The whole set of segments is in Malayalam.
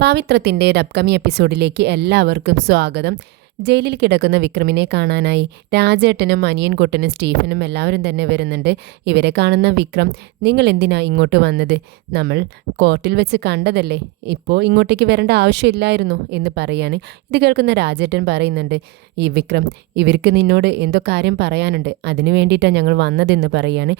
പാവിത്രത്തിൻ്റെ ഒരു അപ്കമിങ് എപ്പിസോഡിലേക്ക് എല്ലാവർക്കും സ്വാഗതം. ജയിലിൽ കിടക്കുന്ന വിക്രമിനെ കാണാനായി രാജേട്ടനും അനിയൻകുട്ടനും സ്റ്റീഫനും എല്ലാവരും തന്നെ വരുന്നുണ്ട്. ഇവരെ കാണുന്ന വിക്രം, നിങ്ങൾ എന്തിനാ ഇങ്ങോട്ട് വന്നത്? നമ്മൾ കോർട്ടിൽ വെച്ച് കണ്ടതല്ലേ, ഇപ്പോൾ ഇങ്ങോട്ടേക്ക് വരേണ്ട ആവശ്യമില്ലായിരുന്നു എന്ന് പറയാണ്. ഇത് കേൾക്കുന്ന രാജേട്ടൻ പറയുന്നുണ്ട്, ഈ വിക്രം, ഇവർക്ക് നിന്നോട് എന്തോ കാര്യം പറയാനുണ്ട്, അതിനു വേണ്ടിയിട്ടാണ് ഞങ്ങൾ വന്നതെന്ന് പറയാണ്.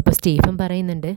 അപ്പോൾ സ്റ്റീഫൻ പറയുന്നുണ്ട്,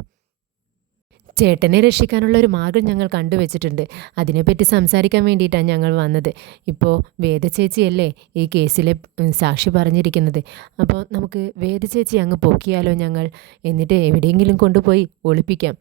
ചേട്ടനെ രക്ഷിക്കാനുള്ള ഒരു മാർഗം ഞങ്ങൾ കണ്ടുവച്ചിട്ടുണ്ട്, അതിനെപ്പറ്റി സംസാരിക്കാൻ വേണ്ടിയിട്ടാണ് ഞങ്ങൾ വന്നത്. ഇപ്പോൾ വേദചേച്ചിയല്ലേ ഈ കേസിലെ സാക്ഷി പറഞ്ഞിരിക്കുന്നത്, അപ്പോൾ നമുക്ക് വേദചേച്ചി അങ്ങ് പൊക്കിയാലോ ഞങ്ങൾ, എന്നിട്ട് എവിടെയെങ്കിലും കൊണ്ടുപോയി ഒളിപ്പിക്കാം.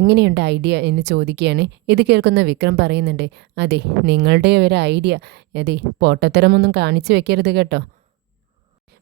എങ്ങനെയുണ്ട് ഐഡിയ എന്ന് ചോദിക്കുകയാണ്. ഇത് കേൾക്കുന്ന വിക്രം പറയുന്നുണ്ട്, അതെ, നിങ്ങളുടെ ഒരു ഐഡിയ, അതെ, പൊട്ടത്തരമൊന്നും കാണിച്ചു വെക്കരുത് കേട്ടോ.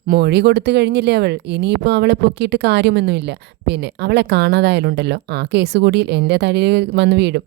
മൊഴി കൊടുത്തു കഴിഞ്ഞില്ലേ അവൾ, ഇനിയിപ്പോൾ അവളെ പൊക്കിയിട്ട് കാര്യമൊന്നുമില്ല. പിന്നെ അവളെ കാണാതായാലുണ്ടല്ലോ, ആ കേസ് കൂടിയിൽ എൻ്റെ തലയിൽ വന്ന് വീഴും.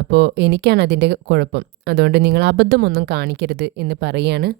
അപ്പോൾ എനിക്കാണ് അതിൻ്റെ കുഴപ്പം. അതുകൊണ്ട് നിങ്ങൾ അബദ്ധമൊന്നും കാണിക്കരുത് എന്ന് പറയാണ്.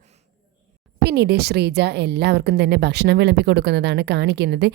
പിന്നീട് ശ്രീജ എല്ലാവർക്കും തന്നെ ഭക്ഷണം വിളമ്പി കൊടുക്കുന്നതാണ് കാണിക്കുന്നത്.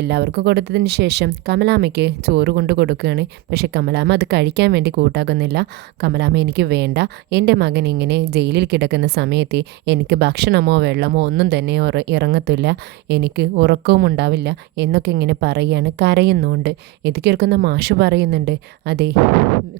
എല്ലാവർക്കും കൊടുത്തതിന് ശേഷം കമലാമ്മയ്ക്ക് ചോറ് കൊണ്ട് കൊടുക്കുകയാണ്. പക്ഷേ കമലാമ്മ അത് കഴിക്കാൻ വേണ്ടി കൂട്ടാക്കുന്നില്ല. കമലാമ്മ, എനിക്ക് വേണ്ട, എൻ്റെ മകൻ ഇങ്ങനെ ജയിലിൽ കിടക്കുന്ന സമയത്ത് എനിക്ക് ഭക്ഷണമോ വെള്ളമോ ഒന്നും തന്നെ ഇറങ്ങത്തില്ല, എനിക്ക് ഉറക്കവും ഉണ്ടാവില്ല എന്നൊക്കെ ഇങ്ങനെ പറയുകയാണ്, കരയുന്നുണ്ട്. ഇത് കേൾക്കുന്ന മാഷ് പറയുന്നുണ്ട്, അതെ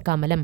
കമലം,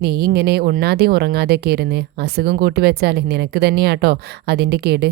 നീ ഇങ്ങനെ ഉണ്ണാതെയും ഉറങ്ങാതെയൊക്കെ ഇരുന്ന് അസുഖം കൂട്ടി വെച്ചാൽ നിനക്ക് തന്നെയാട്ടോ അതിൻ്റെ കേട്.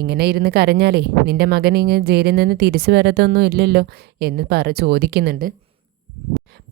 ഇങ്ങനെ ഇരുന്ന് കരഞ്ഞാലേ നിൻ്റെ മകൻ ഇങ്ങനെ ജയിലിൽ നിന്ന് തിരിച്ചു വരത്തൊന്നും ഇല്ലല്ലോ എന്ന് ചോദിക്കുന്നുണ്ട്.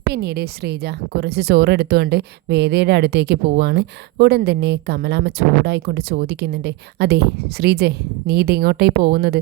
പിന്നീട് ശ്രീജ കുറച്ച് ചോറെടുത്തുകൊണ്ട് വേദയുടെ അടുത്തേക്ക് പോവാണ്. ഉടൻ തന്നെ കമലാമ്മ ചൂടായിക്കൊണ്ട് ചോദിക്കുന്നുണ്ട്, അതെ ശ്രീജെ, നീ ഇതിങ്ങോട്ടായി പോകുന്നത്?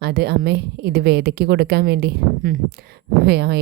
അത് അമ്മേ, ഇത് വേദയ്ക്ക് കൊടുക്കാൻ വേണ്ടി.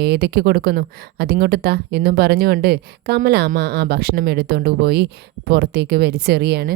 ഏതൊക്കെ കൊടുക്കുന്നു, അതിങ്ങോട്ട് താ എന്നും പറഞ്ഞുകൊണ്ട് കമലാമ്മ ആ ഭക്ഷണം എടുത്തുകൊണ്ട് പോയി പുറത്തേക്ക് വലിച്ചെറിയാണ്.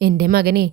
എൻ്റെ മകനെ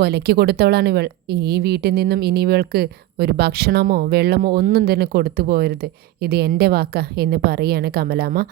കൊലയ്ക്ക് കൊടുത്തവളാണ് ഇവൾ. ഈ വീട്ടിൽ നിന്നും ഇനി ഇവൾക്ക് ഒരു ഭക്ഷണമോ വെള്ളമോ ഒന്നും തന്നെ കൊടുത്തു പോകരുത്, ഇത് എൻ്റെ വാക്ക എന്ന് പറയാണ് കമലാമ്മ.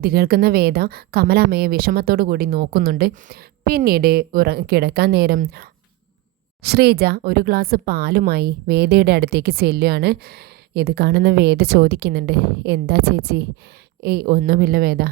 ഇത് കേൾക്കുന്ന വേദ കമലാമ്മയെ വിഷമത്തോടു കൂടി നോക്കുന്നുണ്ട്. പിന്നീട് കിടക്കാൻ നേരം ശ്രീജ ഒരു ഗ്ലാസ് പാലുമായി വേദയുടെ അടുത്തേക്ക് ചെല്ലുകയാണ്. ഇത് കാണുന്ന വേദ ചോദിക്കുന്നുണ്ട്, എന്താ ചേച്ചി? ഒന്നുമില്ല വേദ,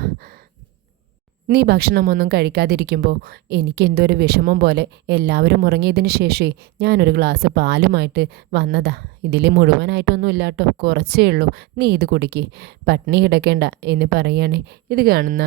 നീ ഭക്ഷണമൊന്നും കഴിക്കാതിരിക്കുമ്പോൾ എനിക്ക് എന്തോ ഒരു വിഷമം പോലെ. എല്ലാവരും ഉറങ്ങിയതിന് ശേഷമേ ഞാനൊരു ഗ്ലാസ് പാലുമായിട്ട് വന്നതാ. ഇതിൽ മുഴുവനായിട്ടൊന്നും ഇല്ല കേട്ടോ, കുറച്ചേ ഉള്ളൂ, നീ ഇത് കുടിക്ക്, പട്ടിണി കിടക്കേണ്ട എന്ന് പറയാണ്. ഇത് കാണുന്ന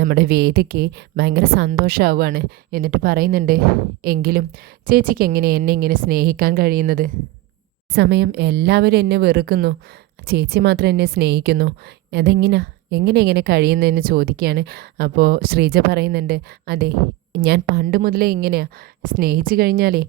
നമ്മുടെ വേദിക്ക് ഭയങ്കര സന്തോഷമാവുകയാണ്. എന്നിട്ട് പറയുന്നുണ്ട്, എങ്കിലും ചേച്ചിക്ക് എങ്ങനെ എന്നെ ഇങ്ങനെ സ്നേഹിക്കാൻ കഴിയുന്നത്? സമയം എല്ലാവരും എന്നെ വെറുക്കുന്നു, ചേച്ചി മാത്രം എന്നെ സ്നേഹിക്കുന്നു, എങ്ങനെ കഴിയുന്നതെന്ന് ചോദിക്കുകയാണ്. അപ്പോൾ ശ്രീജ പറയുന്നുണ്ട്, അതെ, ഞാൻ പണ്ട് മുതലേ ഇങ്ങനെയാണ്, സ്നേഹിച്ചു കഴിഞ്ഞാലേ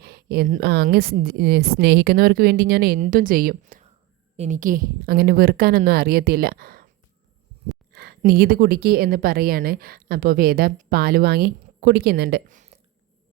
അങ്ങ് സ്നേഹിക്കുന്നവർക്ക് വേണ്ടി ഞാൻ എന്തും ചെയ്യും, എനിക്ക് അങ്ങനെ വെറുക്കാനൊന്നും അറിയത്തില്ല, നീ ഇത് കുടിക്കുക എന്ന് പറയാണ്. അപ്പോൾ വേദ പാല് വാങ്ങി കുടിക്കുന്നുണ്ട്.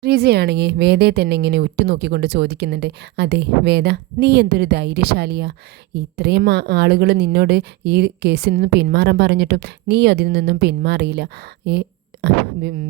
ശ്രീജയാണെങ്കിൽ വേദയെ തന്നെ ഇങ്ങനെ ഉറ്റുനോക്കിക്കൊണ്ട് ചോദിക്കുന്നുണ്ട്, അതെ വേദ, നീ എന്തൊരു ധൈര്യശാലിയാ, ഇത്രയും ആളുകൾ നിന്നോട് ഈ കേസിൽ നിന്നും പിന്മാറാൻ പറഞ്ഞിട്ടും നീ അതിൽ നിന്നും പിന്മാറിയില്ല.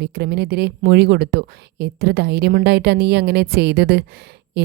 വിക്രമിനെതിരെ മൊഴി കൊടുത്തു, എത്ര ധൈര്യമുണ്ടായിട്ടാണ് നീ അങ്ങനെ ചെയ്തത്?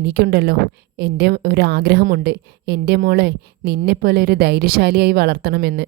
എനിക്കുണ്ടല്ലോ, എൻ്റെ ഒരു ആഗ്രഹമുണ്ട്, എൻ്റെ മോളെ നിന്നെപ്പോലെ ഒരു ധൈര്യശാലിയായി വളർത്തണമെന്ന്.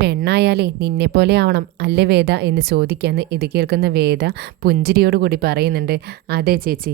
പെണ്ണായാലേ നിന്നെപ്പോലെ ആവണം അല്ലേ വേദ എന്ന് ചോദിക്കാന്ന്. ഇത് കേൾക്കുന്ന വേദ പുഞ്ചിരിയോടുകൂടി പറയുന്നുണ്ട്, അതെ ചേച്ചി,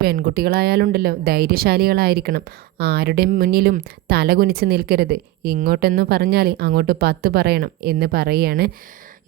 പെൺകുട്ടികളായാലുണ്ടല്ലോ ധൈര്യശാലികളായിരിക്കണം, ആരുടെ മുന്നിലും തല കുനിച്ച് നിൽക്കരുത്, ഇങ്ങോട്ടെന്ന് പറഞ്ഞാൽ അങ്ങോട്ട് 10 പറയണം എന്ന് പറയുകയാണ്.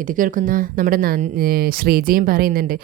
ഇത് കേൾക്കുന്ന നമ്മുടെ ശ്രീജയും പറയുന്നുണ്ട്,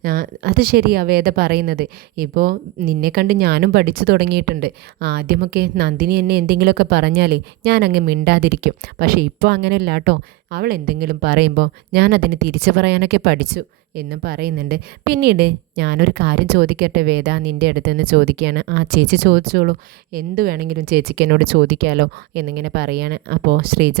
അത് ശരിയാ വേദ പറയുന്നത്, ഇപ്പോൾ നിന്നെ കണ്ട് ഞാനും പഠിച്ചു തുടങ്ങിയിട്ടുണ്ട്. ആദ്യമൊക്കെ നന്ദിനി എന്നെ എന്തെങ്കിലുമൊക്കെ പറഞ്ഞാൽ ഞാൻ അങ്ങ് മിണ്ടാതിരിക്കും, പക്ഷേ ഇപ്പോൾ അങ്ങനെയല്ല കേട്ടോ, അവൾ എന്തെങ്കിലും പറയുമ്പോൾ ഞാൻ അതിന് തിരിച്ചു പറയാനൊക്കെ പഠിച്ചു എന്നും പറയുന്നുണ്ട്. പിന്നീട് ഞാനൊരു കാര്യം ചോദിക്കട്ടെ വേദ നിൻ്റെ അടുത്തുനിന്ന് ചോദിക്കുകയാണ്. ആ ചേച്ചി ചോദിച്ചോളൂ, എന്ത് വേണമെങ്കിലും ചേച്ചിക്ക് എന്നോട് ചോദിക്കാമല്ലോ എന്നിങ്ങനെ പറയാണ്. അപ്പോൾ ശ്രീജ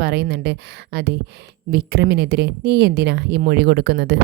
പറയുന്നുണ്ട്, അതെ, വിക്രമിനെതിരെ നീ എന്തിനാ ഈ മൊഴി കൊടുക്കുന്നത്?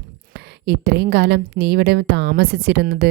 ഇത്രയും കാലം നീ ഇവിടെ താമസിച്ചിരുന്നത്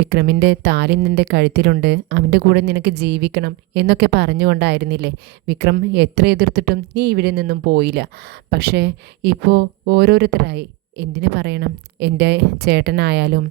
വിക്രമിൻ്റെ താലി നിൻ്റെ കഴുത്തിലുണ്ട്, അവൻ്റെ കൂടെ നിനക്ക് ജീവിക്കണം എന്നൊക്കെ പറഞ്ഞുകൊണ്ടായിരുന്നില്ലേ? വിക്രം എത്ര എതിർത്തിട്ടും നീ ഇവിടെ നിന്നും പോയില്ല. പക്ഷേ ഇപ്പോൾ ഓരോരുത്തരായി, എന്തിനു പറയണം, എൻ്റെ ചേട്ടനായാലും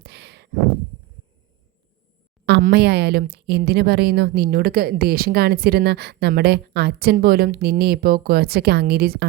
അമ്മയായാലും എന്തിനു പറയുന്നു, നിന്നോട് ദേഷ്യം കാണിച്ചിരുന്ന നമ്മുടെ അച്ഛൻ പോലും നിന്നെ ഇപ്പോൾ കുറച്ചൊക്കെ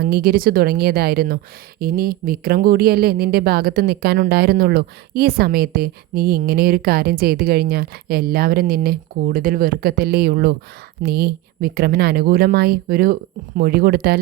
അംഗീകരിച്ചു തുടങ്ങിയതായിരുന്നു. ഇനി വിക്രം കൂടിയല്ലേ നിൻ്റെ ഭാഗത്ത് നിൽക്കാനുണ്ടായിരുന്നുള്ളൂ. ഈ സമയത്ത് നീ ഇങ്ങനെയൊരു കാര്യം ചെയ്തു കഴിഞ്ഞാൽ എല്ലാവരും നിന്നെ കൂടുതൽ വെറുക്കത്തല്ലേയുള്ളൂ. നീ വിക്രമിന് അനുകൂലമായി ഒരു മൊഴി കൊടുത്താൽ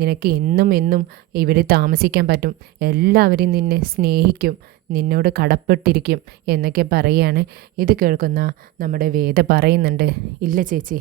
നിനക്ക് എന്നും എന്നും ഇവിടെ താമസിക്കാൻ പറ്റും. എല്ലാവരും നിന്നെ സ്നേഹിക്കും, നിന്നോട് കടപ്പെട്ടിരിക്കും എന്നൊക്കെ പറയുകയാണ്. ഇത് കേൾക്കുന്ന നമ്മുടെ വേദ പറയുന്നുണ്ട്, ഇല്ല ചേച്ചി,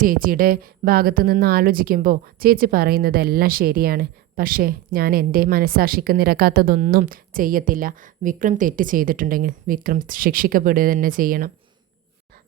ചേച്ചിയുടെ ഭാഗത്തു നിന്ന് ആലോചിക്കുമ്പോൾ ചേച്ചി പറയുന്നതെല്ലാം ശരിയാണ്. പക്ഷേ ഞാൻ എൻ്റെ മനസ്സാക്ഷിക്ക് നിരക്കാത്തതൊന്നും ചെയ്യത്തില്ല. വിക്രം തെറ്റ് ചെയ്തിട്ടുണ്ടെങ്കിൽ വിക്രം ശിക്ഷിക്കപ്പെടുക തന്നെ ചെയ്യണം.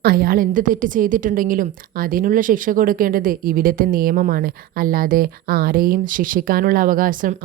അയാൾ എന്ത് തെറ്റ് ചെയ്തിട്ടുണ്ടെങ്കിലും അതിനുള്ള ശിക്ഷ കൊടുക്കേണ്ടത് ഇവിടുത്തെ നിയമമാണ്. അല്ലാതെ ആരെയും ശിക്ഷിക്കാനുള്ള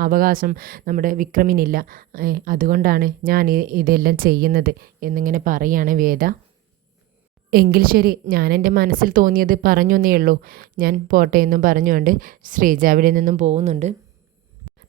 അവകാശം നമ്മുടെ വിക്രമിനില്ല. അതുകൊണ്ടാണ് ഞാൻ ഇതെല്ലാം ചെയ്യുന്നത് എന്നിങ്ങനെ പറയാണ് വേദ. എങ്കിൽ ശരി, ഞാൻ എൻ്റെ മനസ്സിൽ തോന്നിയത് പറഞ്ഞു എന്നേ ഉള്ളൂ. ഞാൻ പോട്ടെ എന്നും പറഞ്ഞുകൊണ്ട് ശ്രീജ അവിടെ നിന്നും പോകുന്നുണ്ട്.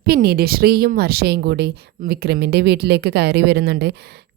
പിന്നീട് ശ്രീയും വർഷയും കൂടി വിക്രമിൻ്റെ വീട്ടിലേക്ക്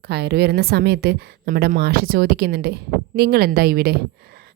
കയറി വരുന്ന സമയത്ത് നമ്മുടെ മാഷ് ചോദിക്കുന്നുണ്ട്, നിങ്ങളെന്താ ഇവിടെ?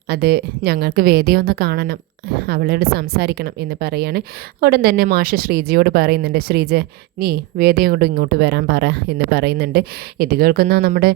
അത് ഞങ്ങൾക്ക് വേദിയൊന്ന് കാണണം, അവളോട് സംസാരിക്കണം എന്ന് പറയാണ്. ഉടൻ തന്നെ മാഷ് ശ്രീജയോട് പറയുന്നുണ്ട്, ശ്രീജ നീ വേദിയും കൊണ്ട് ഇങ്ങോട്ട് വരാൻ പറ എന്ന് പറയുന്നുണ്ട്. ഇത് കേൾക്കുന്ന നമ്മുടെ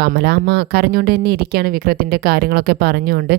കമലാമ്മ കരഞ്ഞുകൊണ്ട് തന്നെ ഇരിക്കുകയാണ്, വിക്രത്തിൻ്റെ കാര്യങ്ങളൊക്കെ പറഞ്ഞുകൊണ്ട്.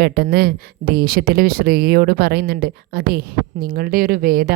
പെട്ടെന്ന് ദേഷ്യത്തിൽ ശ്രീയോട് പറയുന്നുണ്ട്, അതെ നിങ്ങളുടെ ഒരു വേദ,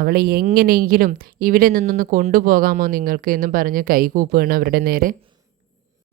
അവളെ എങ്ങനെയെങ്കിലും ഇവിടെ നിന്നൊന്ന് കൊണ്ടുപോകാമോ നിങ്ങൾക്ക് എന്നും പറഞ്ഞ് കൈകൂപ്പുകയാണ് അവരുടെ നേരെ.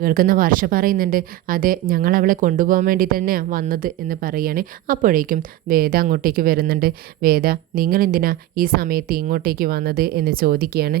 കേൾക്കുന്ന വർഷ പറയുന്നുണ്ട്, അതെ ഞങ്ങൾ അവളെ കൊണ്ടുപോകാൻ വേണ്ടി തന്നെയാണ് വന്നത് എന്ന് പറയുകയാണ്. അപ്പോഴേക്കും വേദ അങ്ങോട്ടേക്ക് വരുന്നുണ്ട്. വേദ, നിങ്ങളെന്തിനാ ഈ സമയത്ത് ഇങ്ങോട്ടേക്ക് വന്നത് എന്ന് ചോദിക്കുകയാണ്.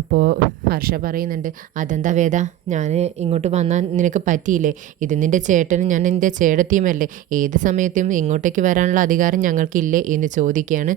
അപ്പോൾ വർഷ പറയുന്നുണ്ട്, അതെന്താ വേദ, ഞാൻ ഇങ്ങോട്ട് വന്നാൽ നിനക്ക് പറ്റിയില്ലേ? ഇത് നിൻ്റെ ചേട്ടനും ഞാൻ എൻ്റെ ചേട്ടത്തിയുമല്ലേ, ഏത് സമയത്തും ഇങ്ങോട്ടേക്ക് വരാനുള്ള അധികാരം ഞങ്ങൾക്കില്ലേ എന്ന് ചോദിക്കുകയാണ്.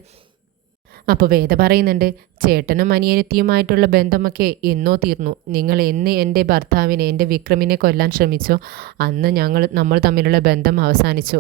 അപ്പോൾ വേദ പറയുന്നുണ്ട്, ചേട്ടനും അനിയത്തിയുമായിട്ടുള്ള ബന്ധമൊക്കെ എന്നോ തീർന്നു. നിങ്ങൾ എന്ന് എൻ്റെ ഭർത്താവിനെ, എൻ്റെ വിക്രമിനെ കൊല്ലാൻ ശ്രമിച്ചോ അന്ന് നമ്മൾ തമ്മിലുള്ള ബന്ധം അവസാനിച്ചു.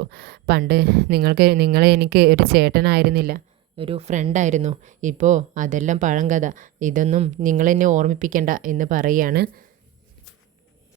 പണ്ട് നിങ്ങളെ എനിക്ക് ഒരു ചേട്ടനായിരുന്നില്ല, ഒരു ഫ്രണ്ടായിരുന്നു. ഇപ്പോൾ അതെല്ലാം പഴങ്കഥ. ഇതൊന്നും നിങ്ങളെന്നെ ഓർമ്മിപ്പിക്കണ്ട എന്ന് പറയുകയാണ്.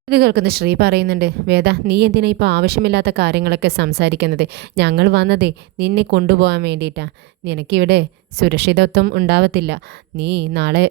ഇത് കേൾക്കുന്ന ശ്രീ പറയുന്നുണ്ട്, വേദ നീ എന്തിനാ ഇപ്പോൾ ആവശ്യമില്ലാത്ത കാര്യങ്ങളൊക്കെ സംസാരിക്കുന്നത്? ഞങ്ങൾ വന്നതേ നിന്നെ കൊണ്ടുപോകാൻ വേണ്ടിയിട്ടാണ്. നിനക്കിവിടെ സുരക്ഷിതത്വം ഉണ്ടാവത്തില്ല. നീ നാളെ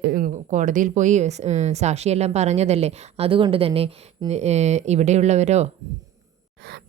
കോടതിയിൽ പോയി സാക്ഷിയെല്ലാം പറഞ്ഞതല്ലേ, അതുകൊണ്ട് തന്നെ ഇവിടെയുള്ളവരോ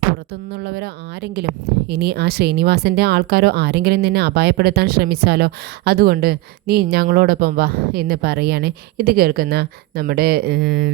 പുറത്തു നിന്നുള്ളവരോ ആരെങ്കിലും, ഇനി ആ ശ്രീനിവാസൻ്റെ ആൾക്കാരോ ആരെങ്കിലും നിന്നെ അപായപ്പെടുത്താൻ ശ്രമിച്ചാലോ, അതുകൊണ്ട് നീ ഞങ്ങളോടൊപ്പം വാ എന്ന് പറയാണ്. ഇത് കേൾക്കുന്ന നമ്മുടെ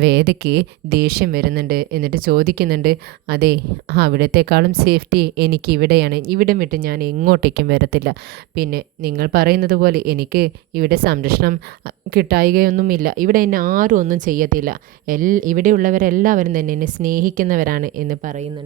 വേദയ്ക്ക് ദേഷ്യം വരുന്നുണ്ട്. എന്നിട്ട് ചോദിക്കുന്നുണ്ട്, അതെ അവിടത്തേക്കാളും സേഫ്റ്റി എനിക്ക് ഇവിടെയാണ്, ഇവിടം വിട്ട് ഞാൻ എങ്ങോട്ടേക്കും വരത്തില്ല. പിന്നെ നിങ്ങൾ പറയുന്നത് പോലെ എനിക്ക് ഇവിടെ സംരക്ഷണം കിട്ടായികയൊന്നുമില്ല. ഇവിടെ എന്നെ ആരും ഒന്നും ചെയ്യത്തില്ല. ഇവിടെയുള്ളവരെല്ലാവരും തന്നെ എന്നെ സ്നേഹിക്കുന്നവരാണ് എന്ന് പറയുന്നുണ്ട്.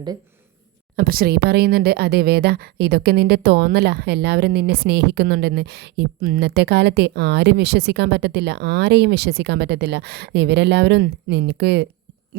അപ്പോൾ ശ്രീ പറയുന്നുണ്ട്, അതെ വേദ, ഇതൊക്കെ നിൻ്റെ തോന്നലാ, എല്ലാവരും നിന്നെ സ്നേഹിക്കുന്നുണ്ടെന്ന്. ഇന്നത്തെ കാലത്തെ ആരും വിശ്വസിക്കാൻ പറ്റത്തില്ല, ആരെയും വിശ്വസിക്കാൻ പറ്റത്തില്ല. ഇവരെല്ലാവരും നിനക്ക്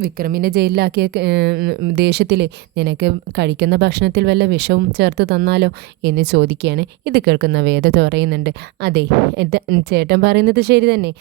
വിക്രമിനെ ജയിലിലാക്കിയ ദേഷ്യത്തിൽ നിനക്ക് കഴിക്കുന്ന ഭക്ഷണത്തിൽ വല്ല വിഷവും ചേർത്ത് തന്നാലോ എന്ന് ചോദിക്കുകയാണ്. ഇത് കേൾക്കുന്ന വേദ പറയുന്നുണ്ട്, അതെ ചേട്ടൻ പറയുന്നത് ശരി തന്നെ,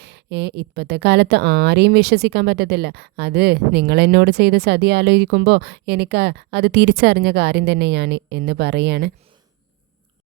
ഇപ്പോഴത്തെ കാലത്ത് ആരെയും വിശ്വസിക്കാൻ പറ്റത്തില്ല. അത് നിങ്ങളെന്നോട് ചെയ്ത ചതി ആലോചിക്കുമ്പോൾ എനിക്ക് അത് തിരിച്ചറിഞ്ഞ കാര്യം തന്നെ ഞാൻ എന്ന് പറയുകയാണ്.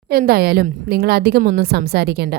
എന്തായാലും നിങ്ങൾ അധികമൊന്നും സംസാരിക്കേണ്ട,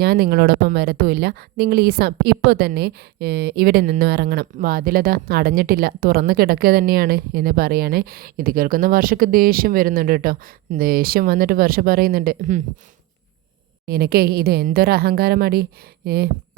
ഞാൻ നിങ്ങളോടൊപ്പം വരത്തുമില്ല. നിങ്ങൾ ഇപ്പോൾ തന്നെ ഇവിടെ നിന്നും ഇറങ്ങണം. വാതിലതാ അടഞ്ഞിട്ടില്ല, തുറന്ന് കിടക്കുക തന്നെയാണ് എന്ന് പറയാണ്. ഇത് കേൾക്കുന്ന വർഷക്ക് ദേഷ്യം വരുന്നുണ്ട് കേട്ടോ. ദേഷ്യം വന്നിട്ട് വർഷ പറയുന്നുണ്ട്, നിനക്കേ ഇത് എന്തൊരു അഹങ്കാരമടി,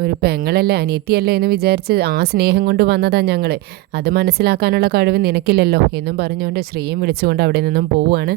ഒരു പെങ്ങളല്ലേ അനിയത്തിയല്ലേ എന്ന് വിചാരിച്ച് ആ സ്നേഹം കൊണ്ട് വന്നതാ ഞങ്ങൾ, അത് മനസ്സിലാക്കാനുള്ള കഴിവ് നിനക്കില്ലല്ലോ എന്നും പറഞ്ഞുകൊണ്ട് ശ്രീയും വിളിച്ചുകൊണ്ട് അവിടെ നിന്നും പോവുകയാണ്.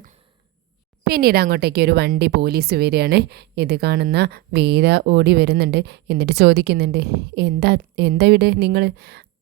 പിന്നീട് അങ്ങോട്ടേക്ക് ഒരു വണ്ടി പോലീസ് വരികയാണ്. ഇത് കാണുന്ന വേദ ഓടി വരുന്നുണ്ട്. എന്നിട്ട് ചോദിക്കുന്നുണ്ട്, എന്താ ഇവിടെ നിങ്ങൾ?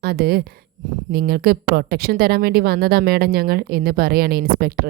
അത് നിങ്ങൾക്ക് പ്രൊട്ടക്ഷൻ തരാൻ വേണ്ടി വന്നതാ മേഡം ഞങ്ങൾ എന്ന് പറയാണ് ഇൻസ്പെക്ടർ.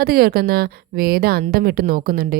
അത് കേൾക്കുന്ന വേദ അന്തം വിട്ട് നോക്കുന്നുണ്ട്.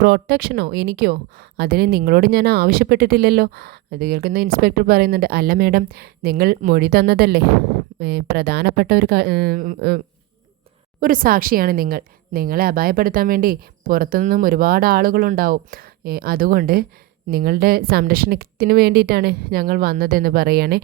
പ്രൊട്ടക്ഷനോ? എനിക്കോ? അതിന് നിങ്ങളോട് ഞാൻ ആവശ്യപ്പെട്ടിട്ടില്ലല്ലോ. അത് കേൾക്കുന്ന ഇൻസ്പെക്ടർ പറയുന്നുണ്ട്, അല്ല മേഡം, നിങ്ങൾ മൊഴി തന്നതല്ലേ, പ്രധാനപ്പെട്ട ഒരു സാക്ഷിയാണ് നിങ്ങളെ അപായപ്പെടുത്താൻ വേണ്ടി പുറത്തുനിന്നും ഒരുപാട് ആളുകളുണ്ടാവും. അതുകൊണ്ട് നിങ്ങളുടെ സംരക്ഷണത്തിന് വേണ്ടിയിട്ടാണ് ഞങ്ങൾ വന്നതെന്ന് പറയാണ്.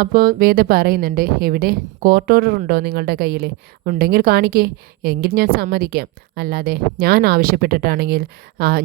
അപ്പോൾ വേദ പറയുന്നുണ്ട്, എവിടെ കോർട്ട് ഓർഡർ ഉണ്ടോ നിങ്ങളുടെ കയ്യിൽ? ഉണ്ടെങ്കിൽ കാണിക്കേ, എങ്കിൽ ഞാൻ സമ്മതിക്കാം. അല്ലാതെ ഞാൻ ആവശ്യപ്പെട്ടിട്ടാണെങ്കിൽ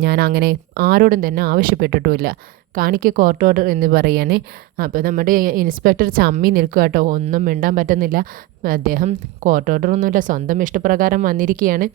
ഞാൻ അങ്ങനെ ആരോടും തന്നെ ആവശ്യപ്പെട്ടിട്ടുമില്ല. കാണിക്ക് കോർട്ട് ഓർഡർ എന്ന് പറയാണ്. അപ്പോൾ നമ്മുടെ ഇൻസ്പെക്ടർ ചമ്മി നിൽക്കുക കേട്ടോ, ഒന്നും മിണ്ടാൻ പറ്റുന്നില്ല. അദ്ദേഹം കോർട്ട് ഓർഡർ ഒന്നുമില്ല, സ്വന്തം ഇഷ്ടപ്രകാരം വന്നിരിക്കുകയാണ്.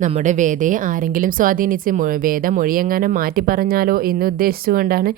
നമ്മുടെ വേദയെ ആരെങ്കിലും സ്വാധീനിച്ച് വേദ മൊഴിയെങ്ങാനും മാറ്റി പറഞ്ഞാലോ എന്ന് ഉദ്ദേശിച്ചുകൊണ്ടാണ്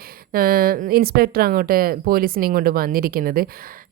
ഇൻസ്പെക്ടർ അങ്ങോട്ട് പോലീസിനെയും കൊണ്ട് വന്നിരിക്കുന്നത്.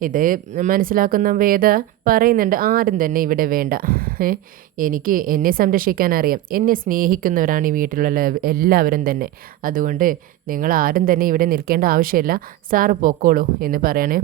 ഇത് മനസ്സിലാക്കുന്ന വേദ പറയുന്നുണ്ട്, ആരും തന്നെ ഇവിടെ വേണ്ട. എനിക്ക് എന്നെ സംരക്ഷിക്കാൻ അറിയാം, എന്നെ സ്നേഹിക്കുന്നവരാണ് ഈ വീട്ടിലുള്ള എല്ലാവരും തന്നെ. അതുകൊണ്ട് നിങ്ങൾ ആരും തന്നെ ഇവിടെ നിൽക്കേണ്ട ആവശ്യമില്ല, സാറ് പൊക്കോളൂ എന്ന് പറയണേ.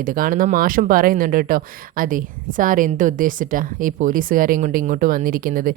ഇത് കാണുന്ന മാഷും പറയുന്നുണ്ട് കേട്ടോ, അതെ സാർ എന്തുദ്ദേശിച്ചിട്ടാണ് ഈ പോലീസുകാരെയും കൊണ്ട് ഇങ്ങോട്ട് വന്നിരിക്കുന്നത്?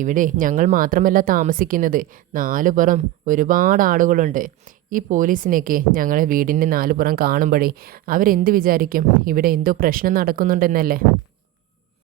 ഇവിടെ ഞങ്ങൾ മാത്രമല്ല താമസിക്കുന്നത്, 4 പുറം ഒരുപാട് ആളുകളുണ്ട്. ഈ പോലീസിനൊക്കെ ഞങ്ങളെ വീടിൻ്റെ 4 പുറം കാണുമ്പോഴേ അവരെന്ത് വിചാരിക്കും? ഇവിടെ എന്തോ പ്രശ്നം നടക്കുന്നുണ്ടെന്നല്ലേ.